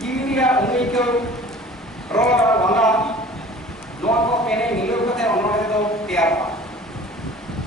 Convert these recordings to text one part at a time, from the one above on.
Jiria umiko rola wala noa ko pene milu kate onore do tiarpa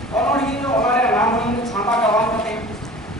onore hino onore naam hino chamba kawan kate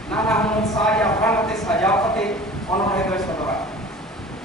nana hum saja apran kate sajaw kate onore do sodora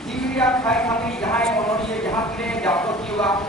Jiria khai khamri jahai onore jahan kire japto kiwa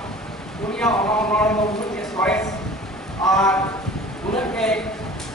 dunia onore do unte soes ar unake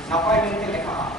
napai mente lekha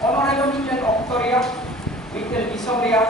onore do miten oktoria miten disoria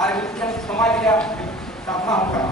ar miten samaj reya katha hoka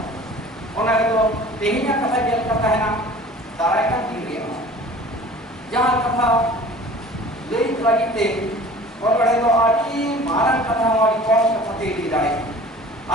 ona do tehina katha jel katha hai na darai kan din reya jahan katha lei lagi te onore do adi maran katha adi kom katha te di dai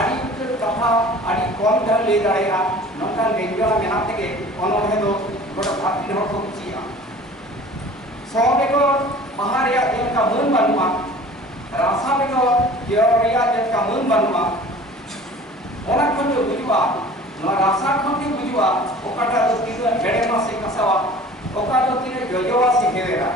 adi utter katha adi kom dal le dai a nongkan benjona menat tege onore do goda bhakti hor ko chia sobe ko bahariya jel ka mun banua rasa beko teoria jel ka mun banua ona kon do bujua no rasa kon ke bujua okata do tidu bede ma se kasawa okata tine jojowa se hewera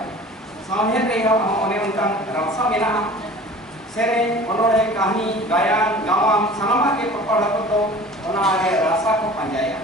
samhe reha one unkan rasa mena sere onore kahani gayan gawam sanama ke papada ko ona age rasa ko panjaya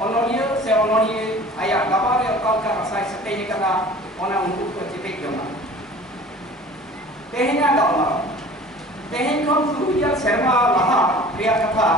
ononia se ononia aya gabare okal ka rasa sete kada ona unku ko citek jona tehnya dalma tehnya kon suruja serma laha priya katha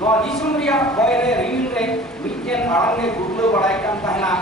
no disum riya boire rin re mitten arang ne gurlo badai kan tahna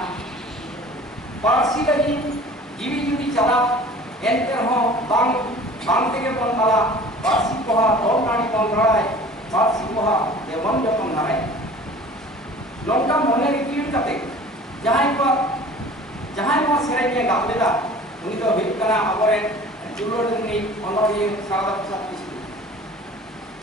parsi lagi jiwi judi chala enter ho bang tege pon kala parsi koha tol nani pon rai parsi koha demon jopon narai nongka mone rikir kate jahai mo serenya gableda uni do hit kana abore julor ni onori sarada pusat isu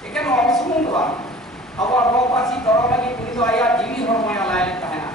eken obisum doa awar bo pasi toro lagi uni do aya jiwi hor maya lai tahena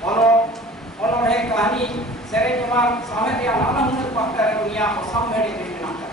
ono he kahani serenya ma same dia nana hunur pakkare dunia osam mede ni menaka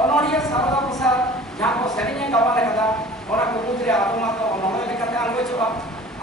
onori sarada pusat jahan ko serenya gawale kada ona kumudre aduma to onore lekate anggo choba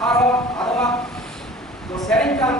aro aduma do serenya kan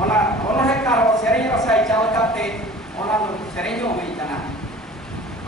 ona onore karo serenya rasai chalakate ona do serenya hoi kana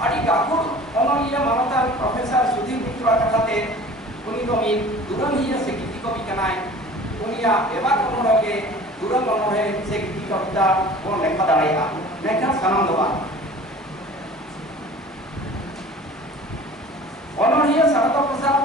adi gakur onoriya manatan professor sudhir mitra kathate uni do min durang hiya se giti ko bikanai unia eba onore durang onore se giti ko bita on lekha daraya lekha sanam doba onoriya sarata prasad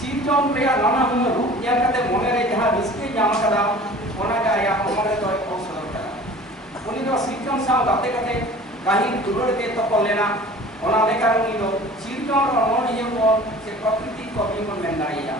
Sirjon reya nana hunna roop nyel kate mone re jaha riske nyama kada ona ga ya onore do ko sodor kada uni do sirjon saw gate kate kahi durod ke to kolena ona lekar uni do sirjon ro onoriya ko se prakriti ko bimon mendaiya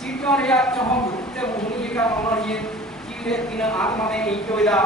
sirjon reya chahom rutte muhuni ka onoriya kile tina agmane injoida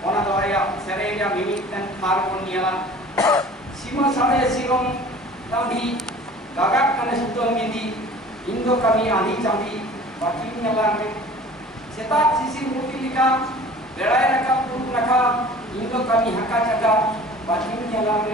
ona do ya sereya mimitten khar kon niala sima sare sirom tambi gagak kane sudon mindi Indo kami adi cambi bakin nyalang setak sisi murti lika berai raka puruk naka Indo kami haka jaga bakin nyalang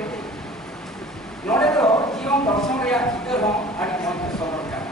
node to jion darson reya chitar hom adi monte sodor ka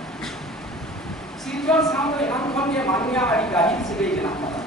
sirjon sam do enan khon ge mania adi gahir sebe jena kata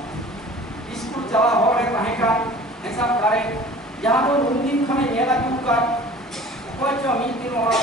school chala hore taheka esa kare jahan do undin khone nyela kuka koy cho mi tin ora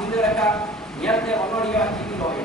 dindu raka Niate onoriya jini loy.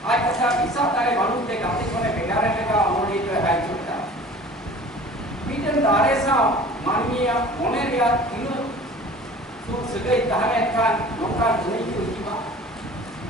Aj kasa bisa tare manut te gati kone begare te ka onori to hai chutta. Miten dare sa mania oneria tinu su segai tahane kan nokar juni ki ujiba.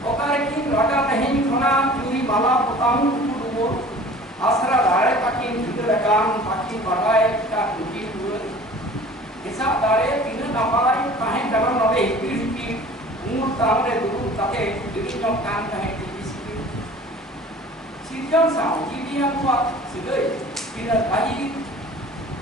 Okare kin raga nahin khona puri mala potamu kudu asra dare takin hidrakan takin bagai ka kuji dur. Isa dare tinu napai tahe karan node hipir umur tamre dulu take dibilang kan tahe disipi sirjon sao jibian kuat segai tidak lagi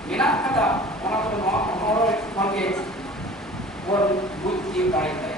menak kata ona to no onore konge won buti kai kai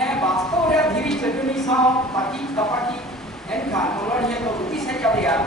he वास्तव रे धीरी चटनी sao pati tapaki enkan onore he to ruti se chadia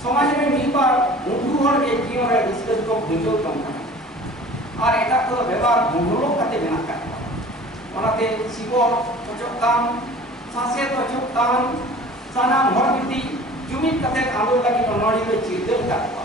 समाज में मिलबार मुठू हर के जीवन रे discuss को बुझो तंका আর এটা তো ব্যবহার গুণলোক কাতে বেনা কাটে ওনাতে শিবর অচকাম সাসে অচকাম সানাম হরবিতি জুমিত কাতে আলো লাগি নড়ি বে চিরদেল কাটবা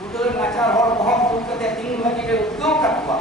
udah ngajar hor bohong tu kete ting lagi de udah katwa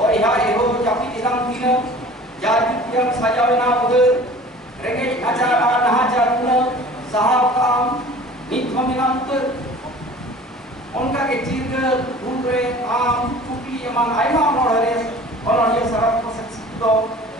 oi ha eho japi tidang tina jadi yang saja na udah renge ngajar nah ajar puna sahab kam nit hominam tu onka ke jirga gure am kupi emang aima onore onor ye sarat proses itu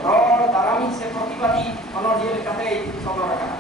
ror darami se protibadi onor ye kate sobraka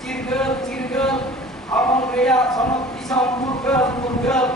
jirga abang reya sonot isam purgal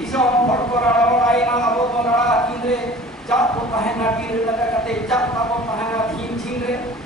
isam perkara lain abo konara indre jat ko pahena dir laga kate jat abo pahena thim chingre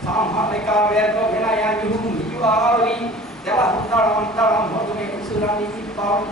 samha leka wer ko bena ya juhum hiu awali dela huntaram hodume usurani pau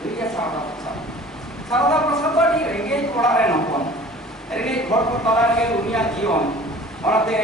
riya sarada prasad di renge kora re nampon renge ghor ko tala re dunia jion onate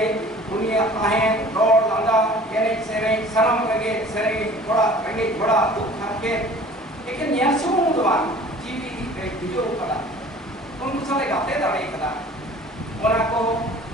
dunia tahen ror langa ene sere sanam lage sere kora renge kora duk harke ekin nyasung doan jiwi video kala unku sale gate dare kala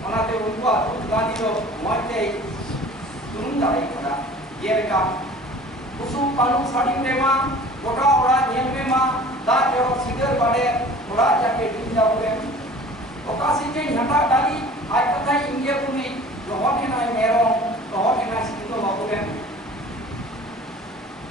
onate unku atu gandi do moite turun dare kala yerka usum panu sadi prema kota ora nyel mema da jero sigar bade ora jake dinja bole okasi ke hata dali ai kathai inge puni lohot na merong lohot na sindo babulen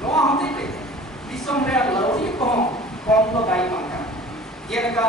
noa hati pe disom re lauri ko kom lo gai mangka yerka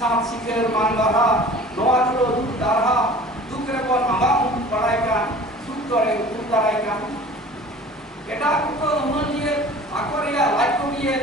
sam sigar mangara noa tulo du darha dukre kon ambang padai ka sutore utarai ka eta ko umaliye akoria laikomiye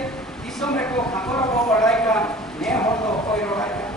disom re ko akora ko padai ka ne hoto koi rodai ka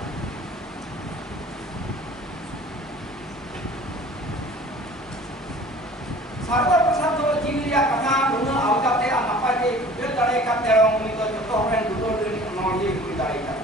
sarda prasad do jiria katha guna awkate anapate bel dare ka terong ni to joto horen dudo deni onoriye guri dare ka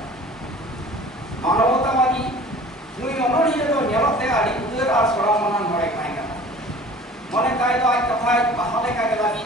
manawatawadi nui onoriye do nyelote adi udur ar soramanan hore kai ka mone kai do ai kathai bahale ka gelagi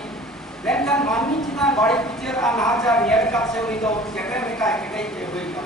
lenkan manni china bari picher an hajar yer ka se uni do kete me kai kete ke hoi ka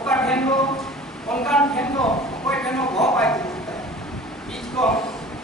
oka thendo onkan thendo okoi thendo go pai tu बीच को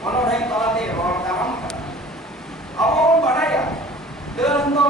onore talate ror daram ka abon badaya deun do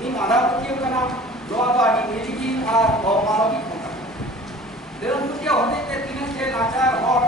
ni ada putio kana doa do adi nirigi ar omanobi ka deun putio hote te tine se nachar hor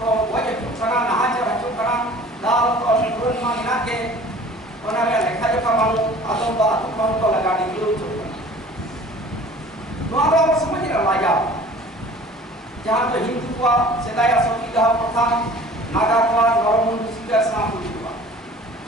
to waje sana nahajar hachu kana dal to kurun ma ina ke onare lekha joka manu adon ba atu manu to laga di lu chu doa do samajh ra laja jahan to hindu ko sedaya soti da protha naga ko normun sigar sam putwa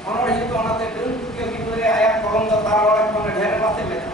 onor hi to onate deun putio gidore aya kolom do tarwala ko dher mate leta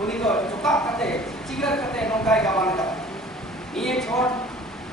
uni to chuka kate cigar kate nongkai gaban ka niye chot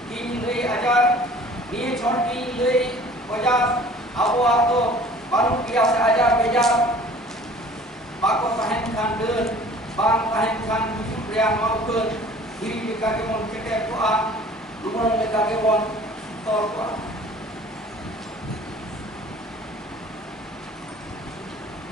tin lei ajar niye chot tin lei ojar abo ato baru kia se ajar bejar bako tahen kan deun bang tahen kan priya mau ke diri leka ke mon kete ko a lumon leka ke mon tor ko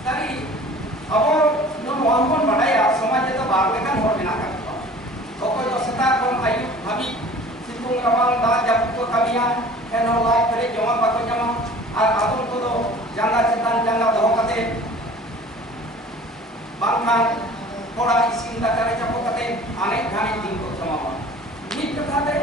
tadi abo no mohon badaya samaj eta bar lekan hor mena ka okoi do seta kon ayu bhabi situng rawang da jap ko kamiya eno lai kare joma bako jama ar adon ko do janga cetan janga doho kate bangkhan थोड़ा इसिन दाकारे Chapo कते अनेक घानी दिन को समावा NEET कथा दे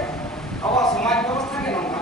अब समाज व्यवस्था के नंगा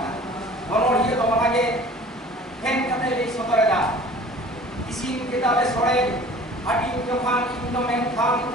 मनोर हिय तो मागे फेन कते ले सतरे दा इसिन के दाले सोड़े हाटी जखान इनो मेन खान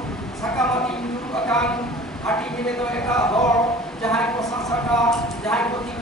सकामती इंदु अकान हाटी के तो एका हर जहां को संसका जहां को ती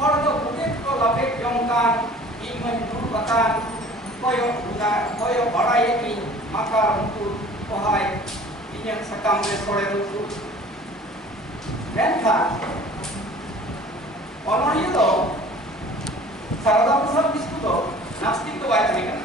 हर तो बुके को लबे जंकान इमन दु अकान koyo baraye ki maka untuk kohai inyak sakam re sore ruku menka onor ye do sarada prasad bisku do nastik to bai tani kana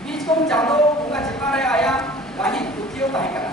बीच को Chando bunga chitare aya gahi putio tahi kana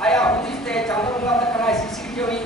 aya hudis te Chando bunga ta kana sisir jori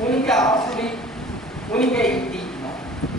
unika asuri unike iti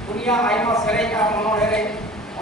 unia aima sere ka monor re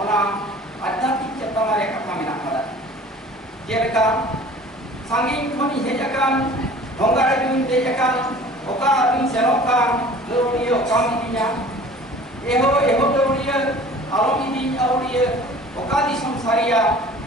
ona adaptif cetana re katha mena kada jeleka sanging khoni hejakan hongare dun dejakan oka dun serokan leurio kami dinya eho leurio alomi di aurio oka disam saria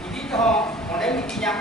idi to onde mitinya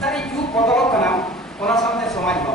sari ju bodol kana ona samne somaj ho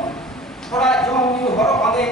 थोड़ा जम new हरो बांधे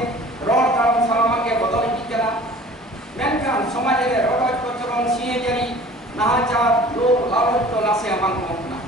road तारम सालमा के बदल इकना मेनखान समाज रे road Cochrane सिए जरी नाहाचार लोग लालच तो नासे अमंग मोकना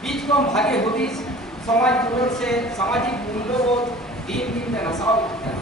बीच को भागे हुदिस समाज दुलर से सामाजिक मूल्यबोध दिन दिन ते नसाव इकना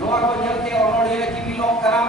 नोआ को जलते ओनोड़े की बिलोक करा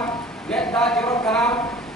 मेदा जरो करा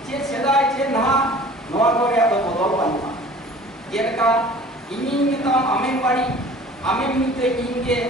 चे सेदाय चे नहा नोआ को रे तो बदल बानुआ जेलका इनिंग मिता आमेवाड़ी आमें मिते इंगे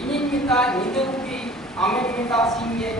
इनिंग मिता निदेउकी आमें मिता सिंगे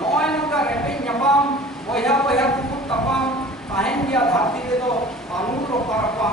नोय नोका रेपे न्यापाम बोया बोया तुकुत तपाम ताहेन दिया धरती रे तो पानुर रो पारपा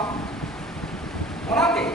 ओनाते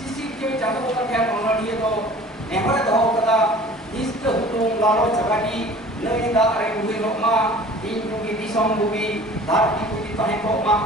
सिसी के चादो बोता के ओनडिए तो नेहरे दहो कदा निस्त हुतुम लालो चगाटी नई दा रे बुई रोमा इन बुगी दिसम बुगी धरती बुगी ताहे coma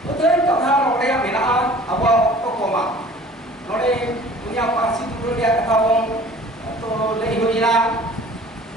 Betul kata orang yang bina awal okoma, orang punya parsi dulu dia kata orang atau lehurilah,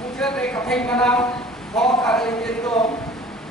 mungkin mereka kata yang mana, hok ada itu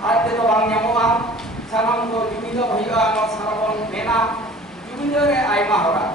ada tu bang nyamuan, sanam tu jumido bahaya, atau sanam bina jumido re ayam orang,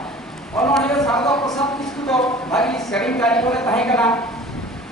orang dia sarada persat itu tu bagi sering kali boleh tahan kena,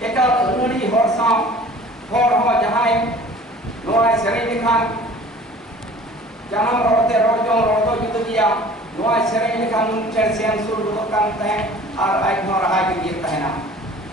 ekal unuri horsam, hor jahai, noai sering dikan. Jangan rote rojong roto gitu dia, noai sering ini kamu censian suruh kan teh, ar aik norah aik dia tehna.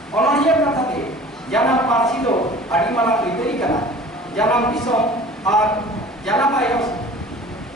Orang dia berkata tadi, jangan parsi do, adi malam itu ikan, jangan pisau, ar jangan ayos,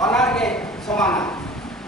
panar ke somana.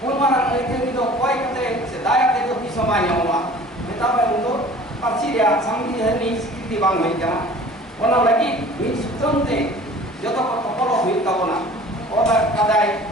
Ulmaran itu itu koi kate sedaya itu pisau maya oma. Betapa untuk parsi dia sambil ini sikit bang mereka. Orang lagi ini suton teh, jodoh kepala huit kawana. Orang kadai,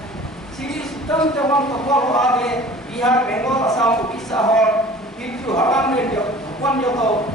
sini sistem jaman topol ada Bihar, Bengal, Assam, Odisha, Hor, itu haram ni bukan jodoh.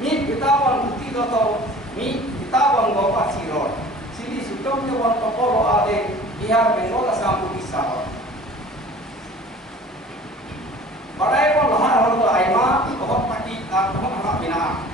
Ni kita pun bukti jodoh, ni kita pun bawa siror. Sini sistem jaman topol ada Bihar, Bengal, Assam, Odisha, Hor. Padai pun lahar hor tu ayma, bahut pati, bahut hak bina.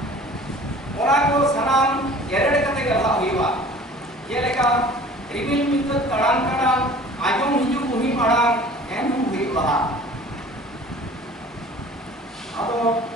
Orang tu senang, kerana kata kerana hiwa, dia leka. Ribil mitut kadang-kadang ajong hiju bumi padang enu hidup lah. Atau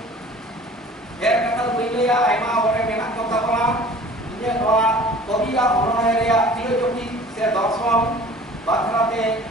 kata boleh ya, ayam orang menak kota mana, ini doa kopiah orang area tiga joki saya dorsam, baterate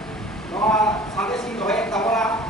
doa sampai sini doa yang tahulah.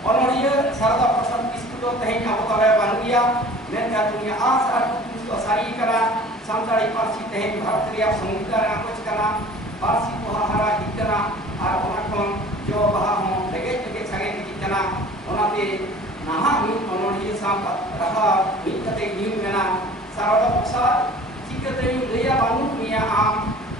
Orang dia sarada persen istido tehnya apa tahu banuia, mereka dunia asal istido sari kara. Sampai parsi teh Bharatiya Samudra aku cakap parsi pohara hikana, orang pun jauh baham legit sangat hikana, orang tu nama ni orang dia sampai raha ni kata ni mana sarada pusat jika tadi dia banu niya am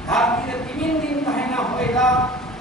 dhati re timin din tahena hoila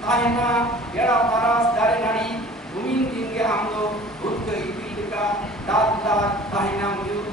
tahena era paras dari nari timin din dia amdo hut ke ipil ka dat tahena muju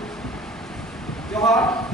johar